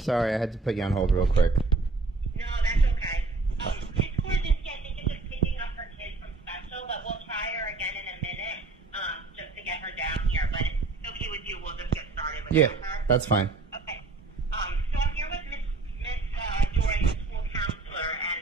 Sorry, I had to put you on hold real quick. No, that's okay. His score didn't get, I think it's just picking up her kids from special, but we'll try her again in a minute, just to get her down here. But if it's okay with you, we'll just get started with Yeah, her. that's fine. Okay. So I'm here with Miss Jordan, the school counselor, and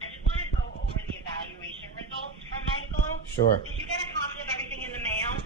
I just want to go over the evaluation results for Michael. Sure. Did you get a copy of everything in the mail?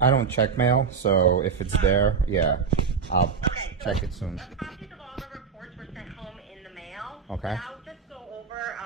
I don't check mail, so if it's there, yeah, I'll check it soon. Copies of all the reports were sent home in the mail. Okay. I'll just go over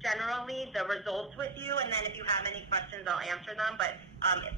generally the results with you, and then if you have any questions, I'll answer them. But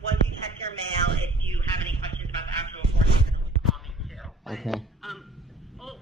once you check your mail, if you have any questions about the actual report, you can always call me too. But, Okay.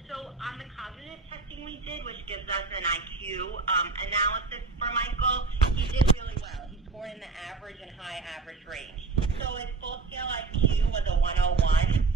so on the cognitive testing we did, which gives us an IQ analysis for Michael, he did really well. He scored in the average and high average range. So his full scale IQ was a 101,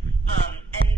and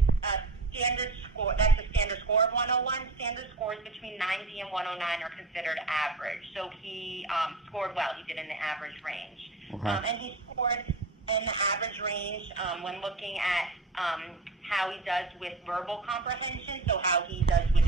standard score, that's a standard score of 101. Standard scores between 90 and 109 are considered average. So he scored well. He did in the average range. Okay. And he scored in the average range when looking at how he does with verbal comprehension, so how he does with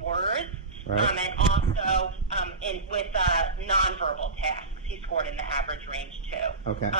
words, right. And also with nonverbal tasks. He scored in the average range too. Okay.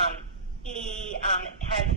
He has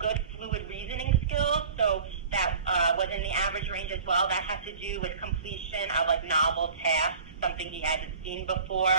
good fluid reasoning skills, so that was in the average range as well. That has to do with completion of like novel tasks, something he hadn't seen before,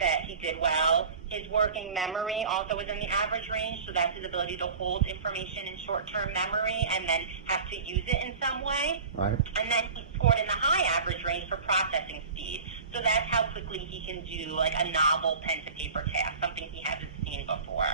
that he did well. His working memory also was in the average range, so that's his ability to hold information in short-term memory and then have to use it in some way. Right. And then he scored in the high average range for processing speed. So that's how quickly he can do like a novel pen to paper task, something he hasn't seen before.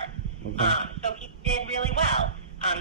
Okay. So he did really well.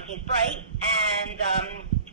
He's bright, and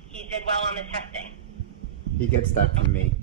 he did well on the testing. He gets that from me.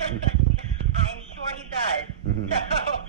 I'm sure he does. Mm-hmm. So,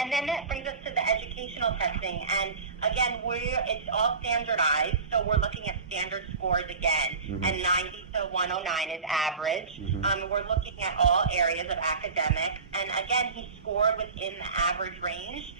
and then that brings us to the educational testing. And again, it's all standardized, so we're looking at standard scores again. Mm-hmm. And 90 to 109 is average. Mm-hmm. We're looking at all areas of academics. And again, he scored within the average range.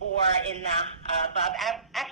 Or in the above,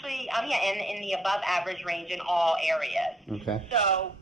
in the above average range in all areas. Okay. So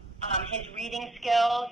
his reading skills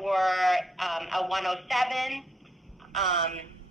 were a 107.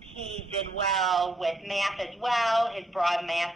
He did well with math as well. His broad math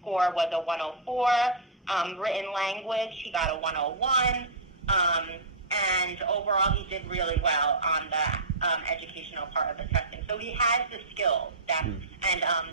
score was a 104. Written language, he got a 101. And overall, he did really well on the educational part of the testing. So he has the skills, and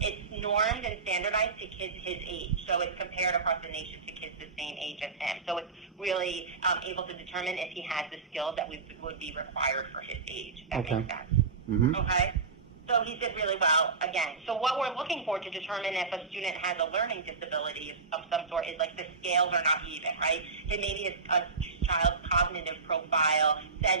it's normed and standardized to kids his age. So it's compared across the nation to kids the same age as him. So it's really able to determine if he has the skills that would be required for his age. That makes sense. Mm-hmm. Okay? So he did really well again. So what we're looking for to determine if a student has a learning disability of some sort is like the scales are not even, right? Maybe a child's cognitive profile says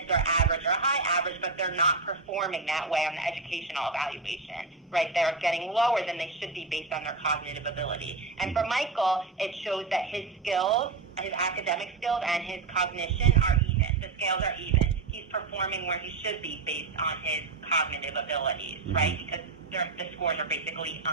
they're average or high average, but they're not performing that way on the educational evaluation, right? They're getting lower than they should be based on their cognitive ability. And for Michael, it shows that his skills, his academic skills and his cognition are even. The scales are even. He's performing where he should be based on his cognitive abilities, right? Because the scores are basically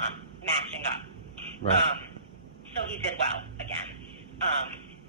matching up. Right. So he did well again.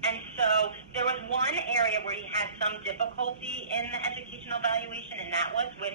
And so there was one area where he had some difficulty in the educational evaluation, and that was with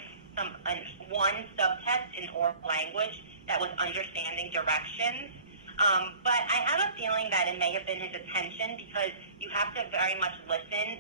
one subtest in oral language that was understanding directions. But I have a feeling that it may have been his attention because you have to very much listen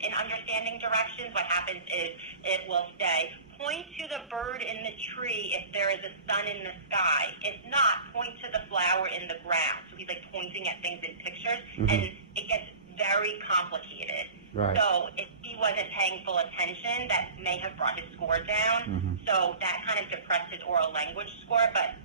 in understanding directions. What happens is it will say, point to the bird in the tree if there is a sun in the sky. If not, point to the flower in the ground. So he's like pointing at things in pictures, and it gets very complicated. Right. So if he wasn't paying full attention, that may have brought his score down. So that kind of depressed his oral language score, but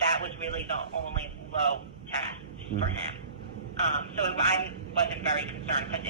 that was really the only low test for him. So I wasn't very concerned, because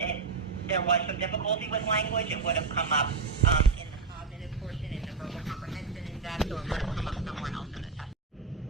if there was some difficulty with language, it would have come up in the cognitive portion, in the verbal comprehension index, or it would have come up somewhere else in the test.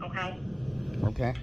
Okay? Okay.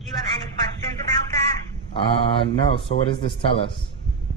Do you have any questions about that? No. So what does this tell us?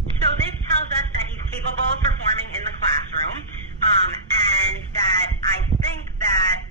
So this tells us that he's capable of performing in the classroom, and that I think that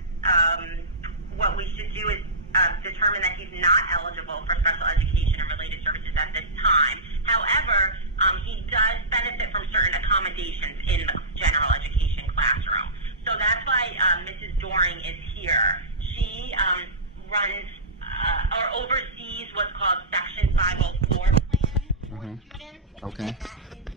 what we should do is determine that he's not eligible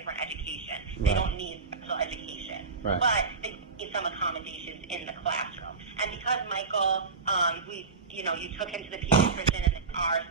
different education. They don't need special education, Right. but they need some accommodations in the classroom. And because Michael, you took him to the pediatrician and are,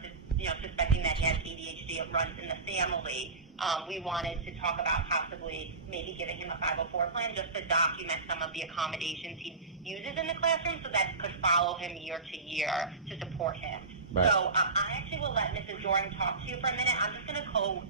suspecting that he has ADHD, it runs in the family. We wanted to talk about possibly maybe giving him a 504 plan just to document some of the accommodations he uses in the classroom so that could follow him year to year to support him. Right. So I actually will let Mrs. Doran talk to you for a minute. I'm just going to call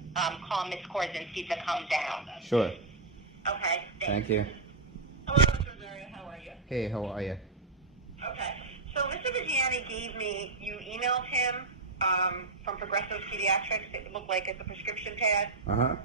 Miss Korzinski to come down. Sure. Okay. Thank you. Hello, Mr. Rosario. How are you? Hey, how are you? Okay. So Mr. Vigiani gave me, you emailed him from Progressive Pediatrics. It looked like it's a prescription pad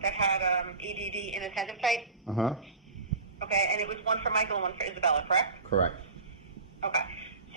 that had ADD inattentive type. Okay, and it was one for Michael and one for Isabella, correct? Correct. Okay.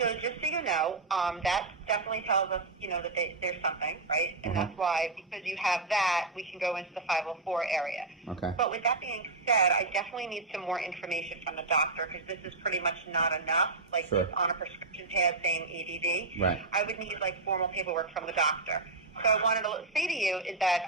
So just so you know, that definitely tells us, that there's something, right? And that's why, because you have that, we can go into the 504 area. Okay. But with that being said, I definitely need some more information from the doctor because this is pretty much not enough, like Sure. on a prescription pad saying ADD. Right. I would need like formal paperwork from the doctor. So I wanted to say to you is that,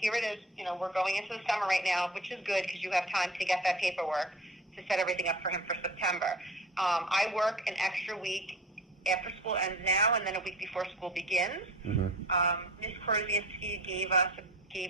here it is, we're going into the summer right now, which is good because you have time to get that paperwork to set everything up for him for September. I work an extra week after school ends now and then a week before school begins. Ms. Korzinski gave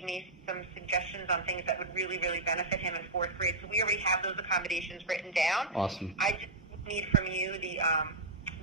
me some suggestions on things that would really, really benefit him in 4th grade. So we already have those accommodations written down. Awesome. I just need from you the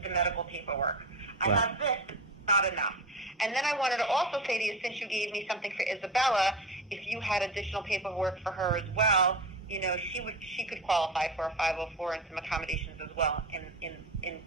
medical paperwork. I have this, but it's not enough. And then I wanted to also say to you, since you gave me something for Isabella, if you had additional paperwork for her as well, she could qualify for a 504 and some accommodations as well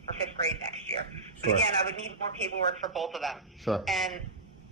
for 5th grade next year. But Sure. again, I would need more paperwork for both of them. Sure. And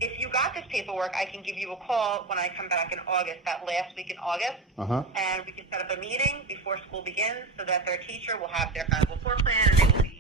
if you got this paperwork, I can give you a call when I come back in August, that last week in August, and we can set up a meeting before school begins so that their teacher will have their 504 plan and they will be,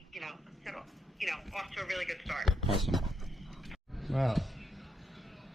off to a really good start. Awesome. Well,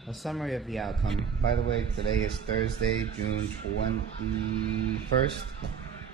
a summary of the outcome. By the way, today is Thursday, June 21st,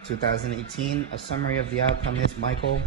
2018. A summary of the outcome is Michael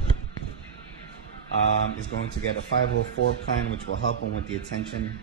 is going to get a 504 plan, which will help him with the attention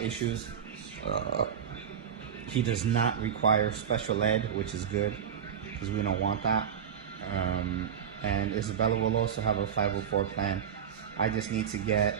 issues. He does not require special ed, which is good because we don't want that. And Isabella will also have a 504 plan. I just need to get...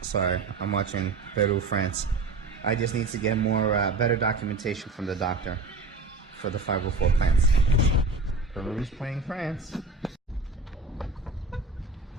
Sorry, I'm watching Peru, France. I just need to get more, better documentation from the doctor for the 504 plans. Peru's playing France.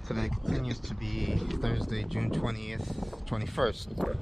Today continues to be Thursday, June 21st,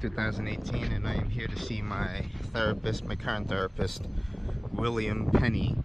2018, and I am here to see my therapist, my current therapist, William Penny.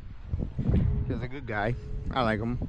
He's a good guy. I like him.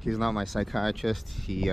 He's not my psychiatrist. He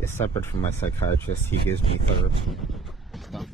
is separate from my psychiatrist. He gives me therapy stuff.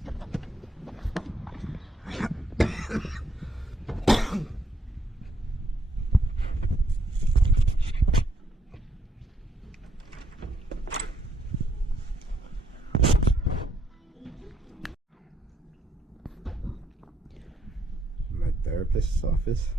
My therapist's office.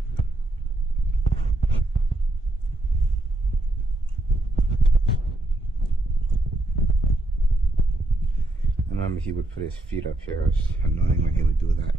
I remember he would put his feet up here. It was annoying when he would do that.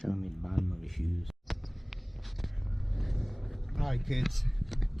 Show me the bottom of his shoes. Alright kids,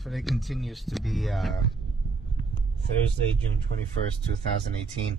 today continues to be Thursday, June 21st, 2018.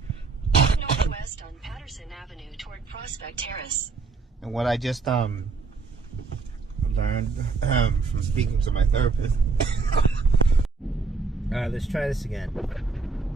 Northwest on Patterson Avenue toward Prospect Terrace. And what I just learned from speaking to my therapist. Let's try this again.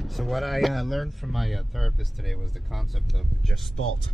So what I learned from my therapist today was the concept of Gestalt,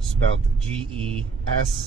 spelled Gestalt.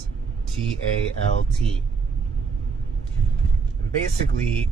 And basically,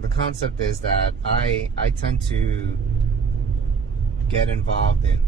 the concept is that I tend to get involved in,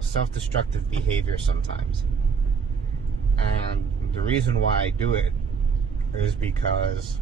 self-destructive behavior sometimes. And the reason why I do it is because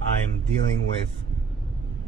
I'm dealing with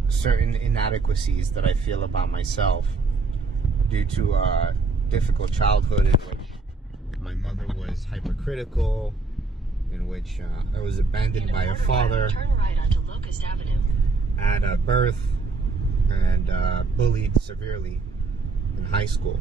certain inadequacies that I feel about myself due to a difficult childhood in which my mother was hypercritical, in which I was abandoned by a father turn right onto Locust Avenue. at birth, and bullied severely in high school.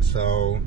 So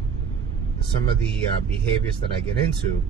some of the behaviors that I get into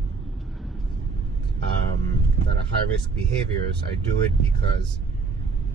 that are high-risk behaviors, I do it because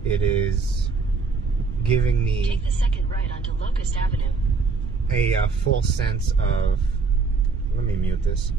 it is giving me Take the second right onto Locust Avenue. a false sense of, let me mute this,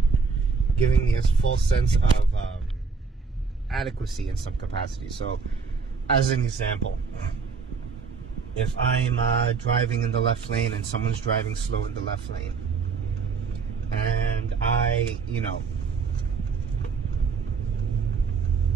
giving me a false sense of adequacy in some capacity. So as an example, if I'm driving in the left lane and someone's driving slow in the left lane, and I,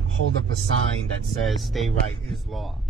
hold up a sign that says "Stay right is law,"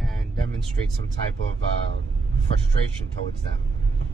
and demonstrate some type of frustration towards them,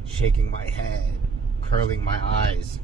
shaking my head, curling my eyes.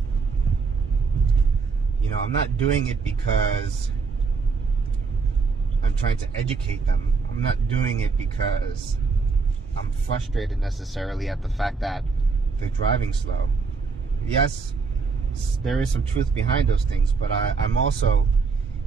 I'm not doing it because I'm trying to educate them. I'm not doing it because I'm frustrated necessarily at the fact that they're driving slow. Yes, there is some truth behind those things, but I'm also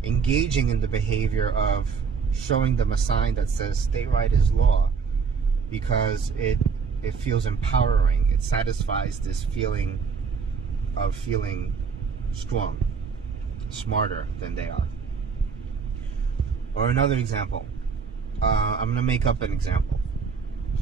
engaging in the behavior of showing them a sign that says "Stay right is law," because it feels empowering. It satisfies this feeling of feeling strong, smarter than they are. Or another example, I'm gonna make up an example.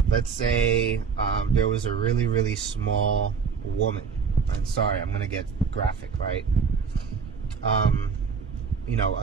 Let's say there was a really, really small woman. I'm sorry, I'm gonna get graphic, right?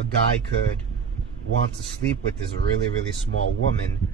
A guy could want to sleep with this really, really small woman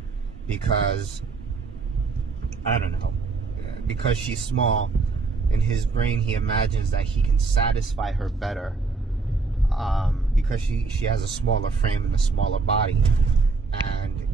because, I don't know, because she's small. In his brain, he imagines that he can satisfy her better because she has a smaller frame and a smaller body, and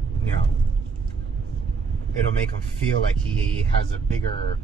it'll make him feel like he has a bigger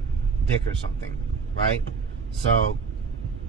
dick or something, right? So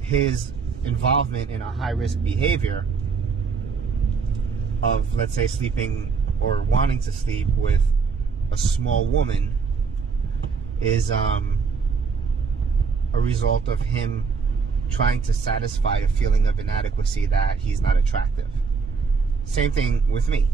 his involvement in a high-risk behavior of, let's say, sleeping or wanting to sleep with a small woman is a result of him trying to satisfy a feeling of inadequacy that he's not attractive. Same thing with me.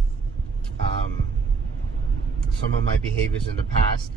Some of my behaviors in the past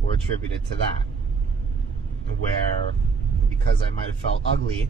were attributed to that, where because I might have felt ugly,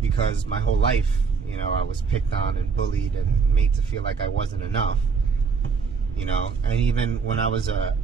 because my whole life, I was picked on and bullied and made to feel like I wasn't enough, and even when I was a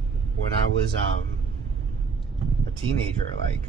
teenager, like,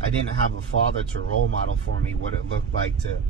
I didn't have a father to role model for me what it looked like to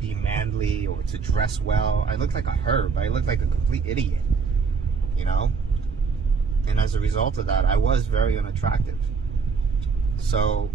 be manly or to dress well. I looked like a herb. I looked like a complete idiot, and as a result of that, I was very unattractive. So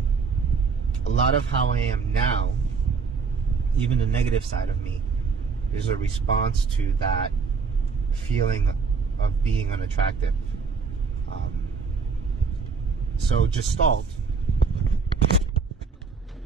a lot of how I am now, even the negative side of me, is a response to that feeling of being unattractive. So Gestalt,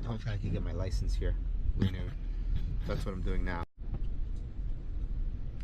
hopefully I can get my license here. That's what I'm doing now.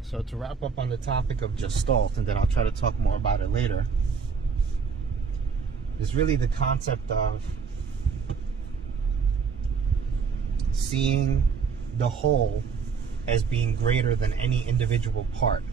So to wrap up on the topic of Gestalt, and then I'll try to talk more about it later, is really the concept of seeing the whole as being greater than any individual part.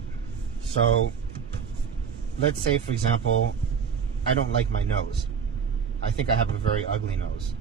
So let's say, for example, I don't like my nose. I think I have a very ugly nose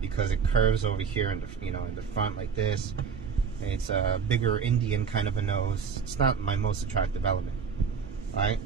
because it curves over here in the in the front like this. And it's a bigger Indian kind of a nose. It's not my most attractive element, right?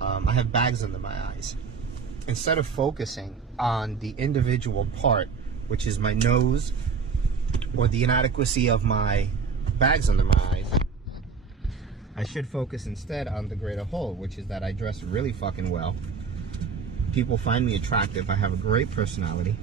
I have bags under my eyes. Instead of focusing on the individual part, which is my nose, or the inadequacy of my bags under my eyes, I should focus instead on the greater whole, which is that I dress really fucking well. People find me attractive. I have a great personality.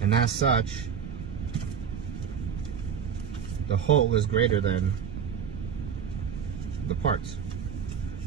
And as such, the whole is greater than the parts.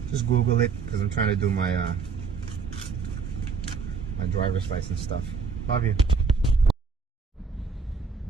Just Google it, because I'm trying to do my my driver's license stuff. Love you.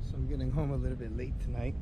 So I'm getting home a little bit late tonight.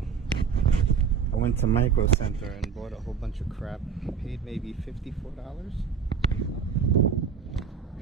I went to Micro Center and bought a whole bunch of crap. Paid maybe $54.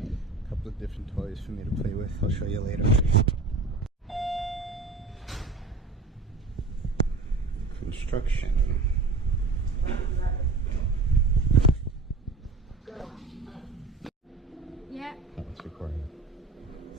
A couple of different toys for me to play with. I'll show you later. construction. Yeah. It's recording.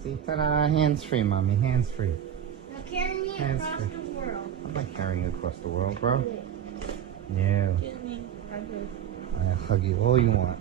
See, ta-da, hands-free, mommy, hands-free. Now carry me Hands across free. the world. I'm not carrying you across the world, bro. No. Excuse me. I'll hug you all you want.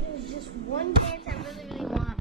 There's just one dance I really, really want.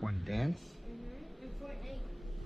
One dance? In Fortnite.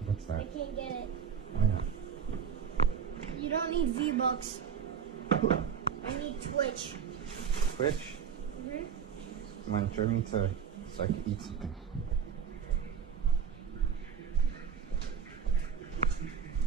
What's I that? can't get it. Why not? You don't need V-Bucks. I need Twitch. Twitch? Mm-hmm. Come on, show me so I can eat something.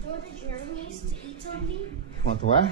You want the Jeremys to eat something? Want what?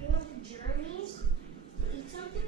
You want the Jeremys to eat something?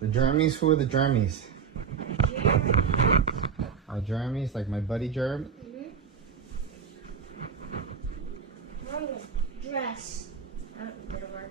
The Jeremys? Who are the Jeremys? Jeremy. Oh, Jeremys? Like my buddy Jeremy? Wrong one. Dress. Didn't work.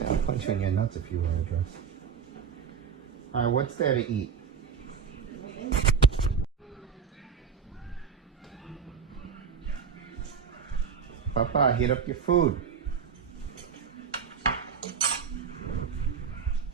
Yeah, I'll punch you in your nuts if you wear a dress. Alright, what's there to eat? Papa, heat up your food.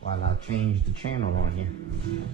While I'll change the channel on you. Can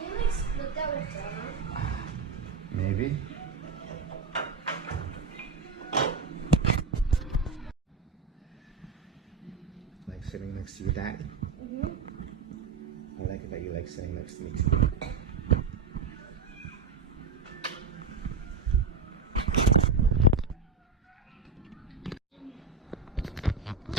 you like split that with Donna? Maybe. Like sitting next to your daddy. Mm-hmm. I like it that you like sitting next to me too.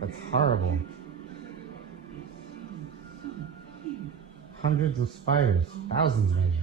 That's horrible. Hundreds of spiders, thousands maybe.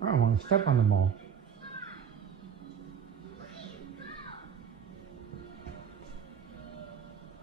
I don't want to step on them all.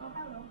Oh, hello.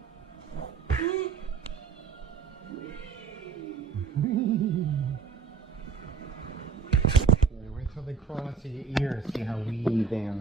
Wait till they crawl into your ear, see how wee they are.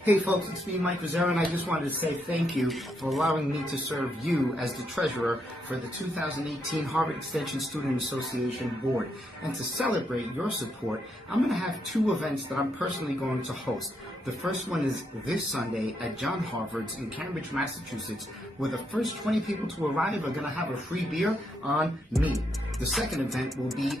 Hey folks, it's me, Mike Rosero, and I just wanted to say thank you for allowing me to serve you as the treasurer for the 2018 Harvard Extension Student Association Board. And to celebrate your support, I'm going to have two events that I'm personally going to host. The first one is this Sunday at John Harvard's in Cambridge, Massachusetts, where the first 20 people to arrive are going to have a free beer on me. The second event will be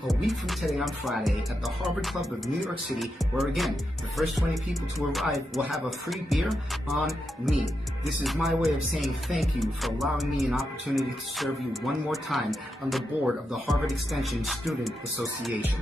a week from today on Friday at the Harvard Club of New York City, where again, the first 20 people to arrive will have a free beer on me. This is my way of saying thank you for allowing me an opportunity to serve you one more time on the board of the Harvard Extension Student Association.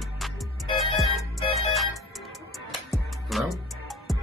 Hello?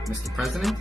Mr. President,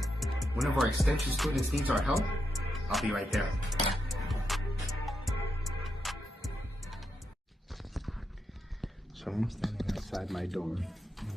one of our extension students needs our help. I'll be right there. So I'm standing outside my door, and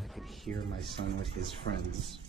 I could hear my son with his friends.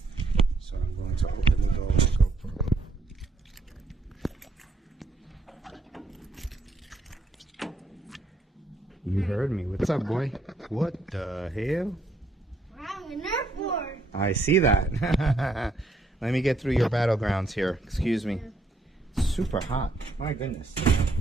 So I'm going to open the door with a GoPro. You heard me. What's up, boy? What the hell? We're having a Nerf war. I see that. Let me get through your battlegrounds here. Excuse me. Super hot. My goodness.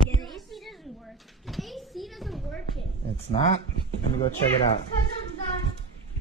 Yeah, the AC doesn't work. The AC doesn't work here. It's not? Let me go check it out. Because of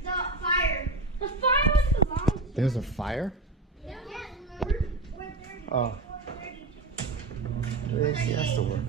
the fire. The fire was the long. There's a fire? Yeah, remember? 4:30. Oh. 4:32. The AC has to work.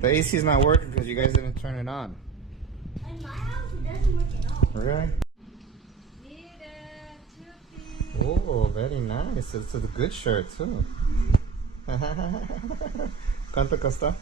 The AC is not working because you guys didn't turn it on. In my house, it doesn't work at all. Really? Oh, very nice. It's a good shirt too. ¿Cuánto costó?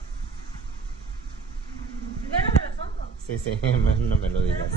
Sí, sí, no me lo digas.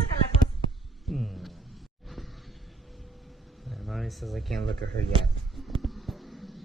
Mommy says I can't look at her yet.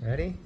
Ready?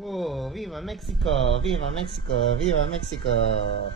Oh, viva Mexico! Viva Mexico! Viva Mexico!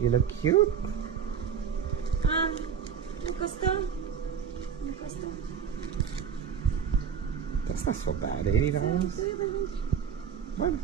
You look cute. Me costó. That's not so bad. $80. Bueno,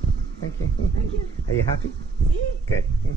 Okay. Thank you. Are you happy? Sí. Good. I'm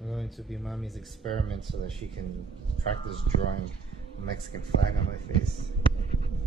going to be mommy's experiment so that she can practice drawing a Mexican flag on my face.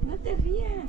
No te rías.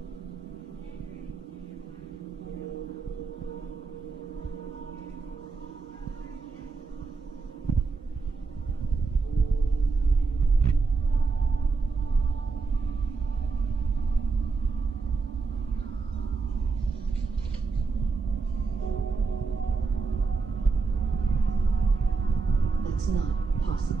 That's not possible.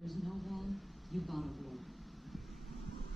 There's no wall, you got a wall.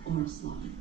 Or a slide.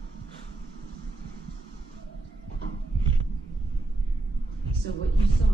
So what you saw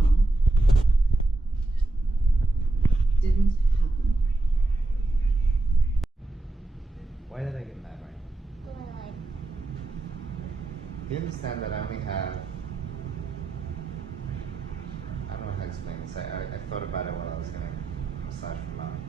didn't happen. Why did I get mad right? Do you understand that I only have... I don't know how to explain this. I thought about it while I was going to massage for mommy.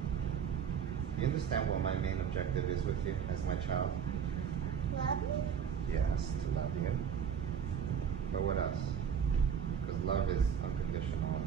Do you understand what my main objective is with you as my child? Love me? Yes, to love you. But what else? Because love is unconditional.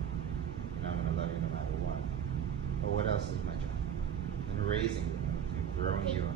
And I'm going to love you no matter what. But what else is my job? And raising you, and growing you up.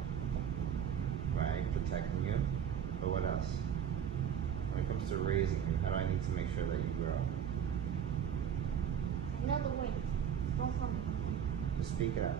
Right? Protecting you. But what else? When it comes to raising you, how do I need to make sure that you grow? Another way. Don't come. Just speak it out.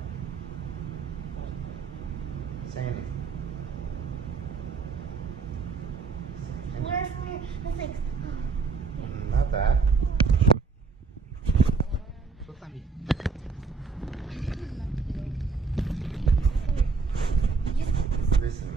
Say anything. Where's my things? Not that. Listen.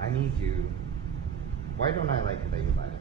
I need you. Why don't I like it that you lie to me?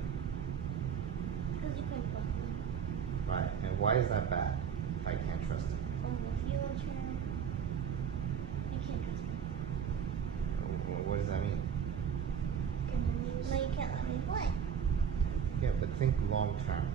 Because you can trust me. Right. And why is that bad if I can't trust you? Oh, if you don't trust me, you can't trust me. What does that mean? No, you can't let me play. Yeah, but think long term.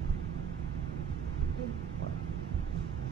What?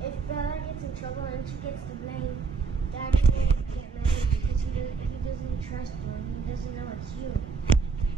If Bella gets in trouble and she gets the blame, Daddy will get mad because he doesn't trust you and he doesn't know it's you.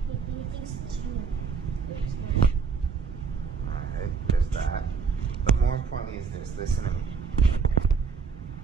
He thinks it's you. It's not. Alright, there's that. But more importantly is this. Listen to me.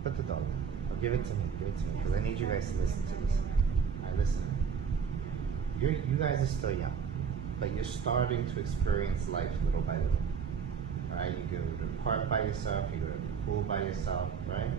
Put the dog down. Or give it to me. Give it to me. Because I need you guys to listen to this. Alright, listen to me. You guys are still young. But you're starting to experience life little by little. Right? You go to the park by yourself. You go to the pool by yourself. Right?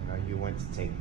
You know, you went to take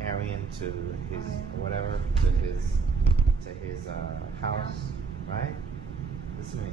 Arian to his whatever, to his house, right? Listen to me.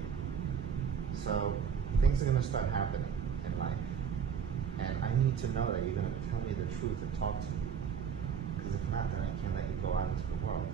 So things are gonna start happening in life, and I need to know that you're gonna tell me the truth and talk to me. Because if not, then I can't let you go out into the world.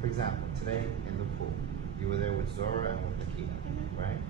For example, today in the pool, you were there with Zora and with Nikita, right?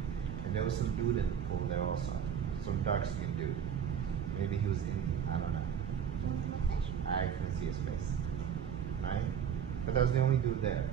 And there was some dude in the pool there also, some dark-skinned dude. Maybe he was Indian, I don't know. I couldn't see his face, right? But that was the only dude there.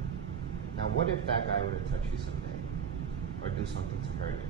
Now, what if that guy were to touch you someday, or do something to hurt you?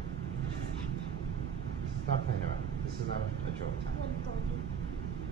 Stop playing around. This is not a joke time,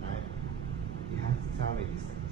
right? You have to tell me these things.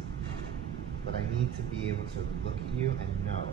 But I need to be able to look at you and know,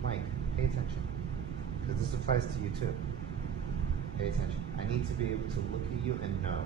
Mike, pay attention, because this applies to you too. Pay attention. I need to be able to look at you and know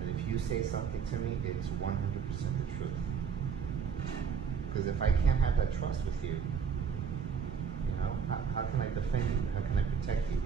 that if you say something to me, it's 100% the truth. Because if I can't have that trust with you, you know, how can I defend you? How can I protect you?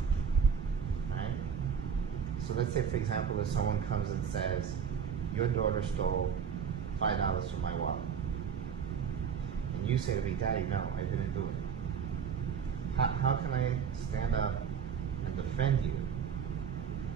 Right? So let's say, for example, if someone comes and says, your daughter stole $5 from my wallet. And you say to me, Daddy, no, I didn't do it. How can I stand up and defend you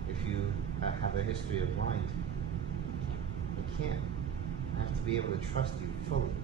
if you have a history of lying to me? I can't. I have to be able to trust you fully.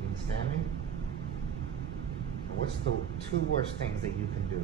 You understand me? And what's the 2 worst things that you can do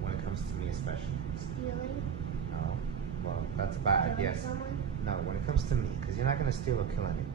when it comes to me especially? Stealing. No. Well, that's bad, Killing yes. someone? No, when it comes to me, because you're not going to steal or kill anyone.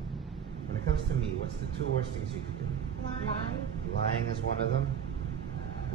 When it comes to me, what's the 2 worst things you can do? Lying. Lying is one of them.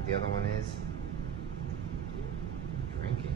The other one is drinking.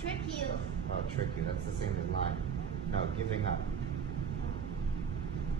Trick you. Oh, trick you. That's the same as lying. No, giving up.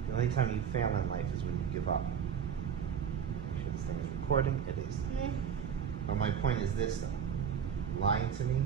The only time you fail in life is when you give up. Make sure this thing is recording. It is. But my point is this, though. Lying to me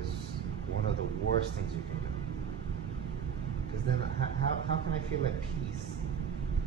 is one of the worst things you can do. Because then, how can I feel at peace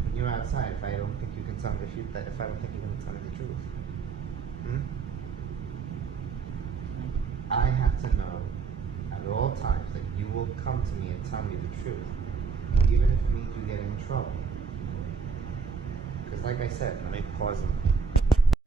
when you're outside if I don't think you can tell me if I don't think you're going to tell me the truth? I have to know at all times that you will come to me and tell me the truth, even if it means you getting in trouble. Because, like I said, let me pause and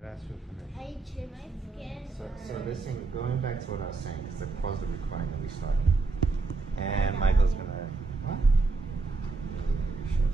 that's what finished. I chipped my skin. So listen, going back to what I was saying, because I paused the recording and we started. And Michael's gonna what?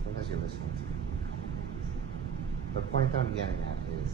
Unless you're listening to me. The point that I'm getting at is,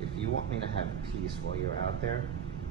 if you want me to have peace while you're out there,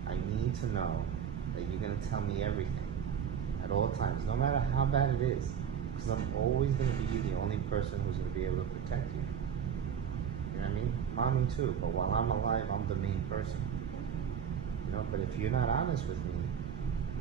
I need to know that you're gonna tell me everything at all times, no matter how bad it is, because I'm always gonna be the only person who's gonna be able to protect you. You know what I mean? Mommy too, but while I'm alive, I'm the main person. But if you're not honest with me,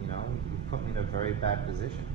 you put me in a very bad position.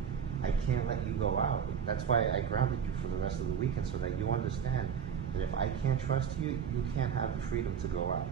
I can't let you go out. That's why I grounded you for the rest of the weekend, so that you understand that if I can't trust you, you can't have the freedom to go out.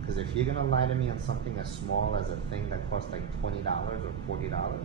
Because if you're gonna lie to me on something as small as a thing that costs like $20 or $40,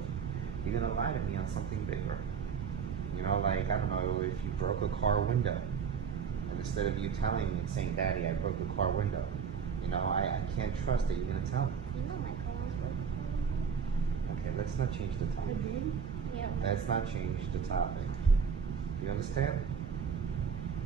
you're gonna lie to me on something bigger. Like, I don't know, if you broke a car window, and instead of you telling me and saying, Daddy, I broke a car window, I can't trust that you're gonna tell me. My car was broken. Okay, let's not change the topic. Yeah. Let's not change the topic. You understand?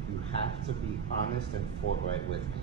You have to be honest and forthright with me.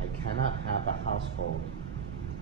I cannot have a household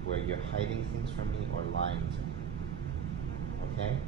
where you're hiding things from me or lying to me. Okay?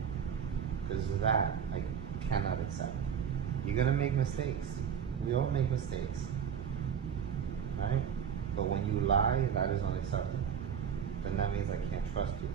Because that I cannot accept. You're gonna make mistakes. We all make mistakes. Right? But when you lie, that is unacceptable. Then that means I can't trust you.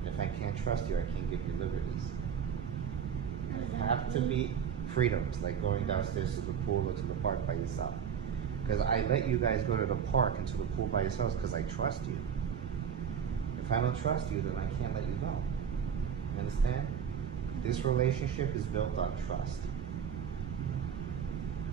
And if I can't trust you, I can't give you liberties. You have to be freedoms, like going downstairs to the pool or to the park by yourself. Because I let you guys go to the park and to the pool by yourselves because I trust you. If I don't trust you, then I can't let you go. You understand? This relationship is built on trust.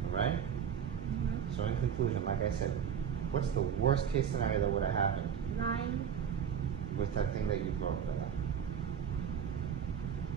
Alright? So in conclusion, like I said, what's the worst case scenario that would have happened? Lying. With that thing that you broke, Bella?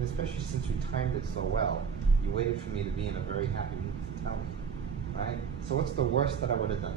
Especially since you timed it so well, you waited for me to be in a very happy mood to tell me, right? So what's the worst that I would have done?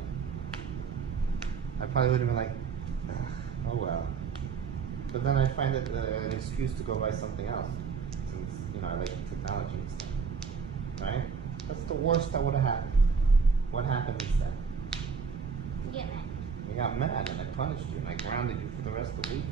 I probably would have been like, oh well. But then I find it an excuse to go buy something else, since I like technology and stuff, right? That's the worst that would have happened. What happened instead? You get mad. You got mad and I punished you and I grounded you for the rest of the week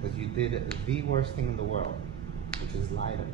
because you did the worst thing in the world, which is lie to me.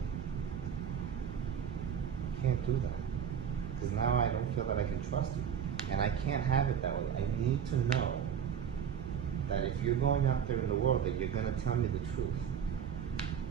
I can't do that because now I don't feel that I can trust you, and I can't have it that way. I need to know that if you're going out there in the world, that you're going to tell me the truth,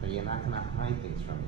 that you're not going to hide things from me,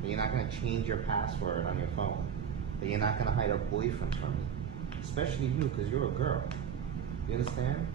that you're not going to change your password on your phone, that you're not going to hide a boyfriend from me, especially you because you're a girl. You understand?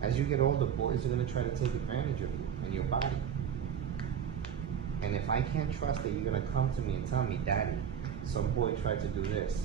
As you get older, boys are going to try to take advantage of you and your body. And if I can't trust that you're going to come to me and tell me, Daddy, some boy tried to do this,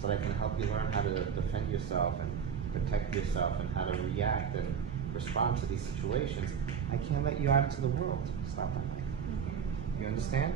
so that I can help you learn how to defend yourself and protect yourself and how to react and respond to these situations, I can't let you out into the world. Stop that. You understand?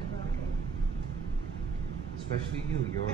Especially you,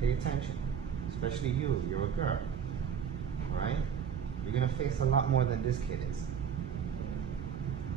pay attention. Especially you're a girl, right? You're gonna face a lot more than this kid is.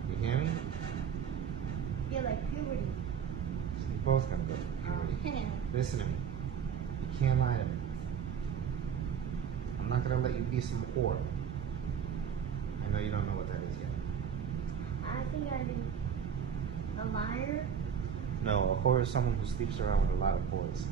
You hear me? You're like puberty. You're both gonna go through puberty. Listen to me. You can't lie to me. I'm not gonna let you be some whore. I know you don't know what that is yet. I think I'd be a liar. No, a whore is someone who sleeps around with a lot of boys.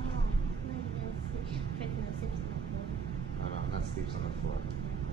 Oh, maybe they'll sleep. Freaking no sips on the floor. No, not sleeps on the floor.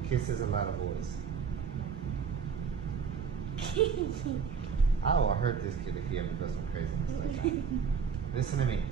Kisses a lot of boys. I'll hurt this kid if he ever does some craziness like that. Listen to me.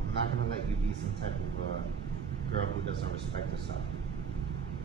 I'm not gonna let you be some type of girl who doesn't respect herself.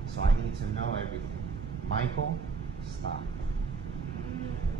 So I need to know everything. Michael, stop.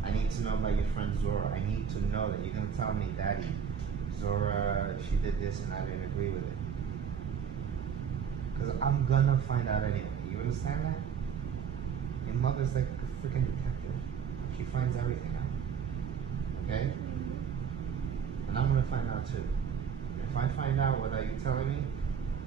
I need to know about your friend Zora. I need to know that you're gonna tell me, Daddy, Zora, she did this and I didn't agree with it. Because I'm gonna find out anyway. You understand that? Your mother's like a freaking detective. She finds everything out. Okay? And I'm gonna find out too. If I find out without you telling me,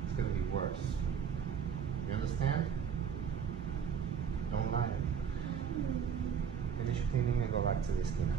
it's gonna be worse. You understand? Don't lie to me. Finish cleaning and go back to the esquina.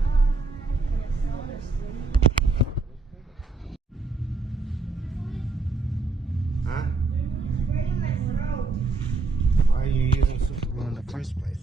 Huh? Why are you using super glue in the first place?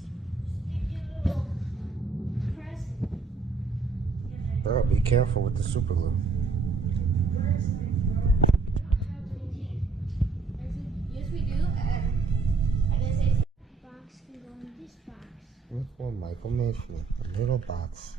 Bro, be careful with the super glue. Yes, we do. I guess it's box can go in this box. Look what Michael made for me. A little box.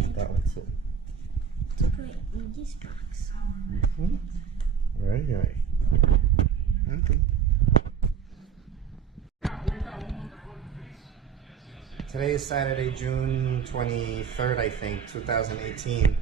And that one too. To put in this box. Right, right. Okay. Today is Saturday, June 23rd, I think, 2018.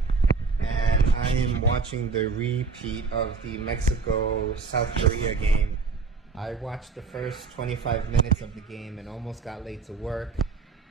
And I am watching the repeat of the Mexico-South Korea game. I watched the first 25 minutes of the game and almost got late to work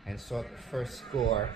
and saw the first score.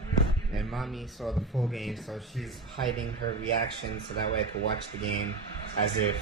And Mommy saw the full game, so she's hiding her reaction so that way I could watch the game as if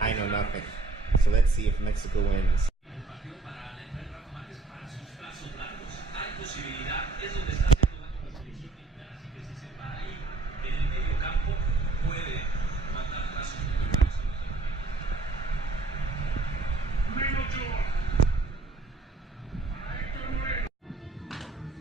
I know nothing. So let's see if Mexico wins.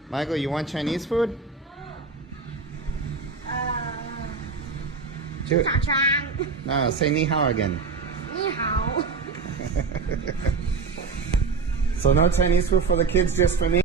Michael, you want Chinese food? Do it. No, say ni hao again. Ni hao. So no Chinese food for the kids, just for me?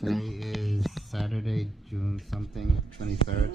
Today is Saturday, June something, 23rd.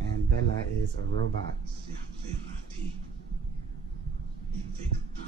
And Bella is a robot.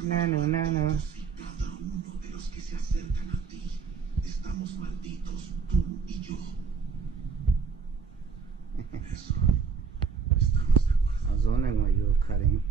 Nano, nano. I was wondering what you were cutting.